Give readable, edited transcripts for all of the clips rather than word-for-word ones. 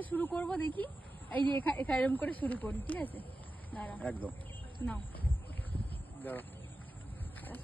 করে শুরু করব দেখি। এই যে এখানে এরকম করে শুরু করি, ঠিক আছে? দাঁড়া একদম নাও দাঁড়া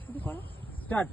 শুরু করো। স্টার্ট।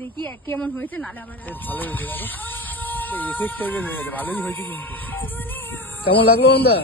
দেখি কেমন হয়েছে, নালে আবার ভালো হয়েছে দেখো, এফেক্ট টাইপের হয়ে গেছে, ভালোই হয়েছে কিন্তু। কেমন লাগলো বন্ধা?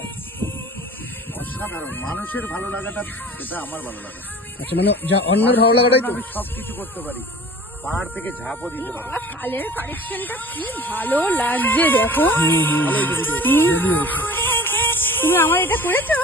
অসাধারণ, মানুষের ভালো লাগাটা সেটা আমার ভালো লাগা। আচ্ছা, মানে যা অন্যের ভালো লাগাটাই তো। আমি সবকিছু করতে পারি, পাহাড় থেকে ঝাঁপও দিতে পারি। কালের কালেকশনটা কি ভালো লাগছে দেখো। তুমি আমার এটা করেছো?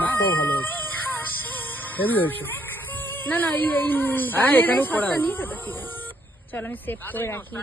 মুখটাও ভালো হয়েছে, হেভি হয়েছে। না না, এই শটটা নিয়ে সেটা ঠিক আছে। চল আমি সেভ করে রাখি।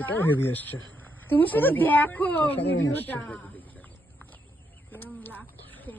এটাও হেভি আসছে। তুমি শুধু দেখো ভিডিওটা কেমন লাগছে।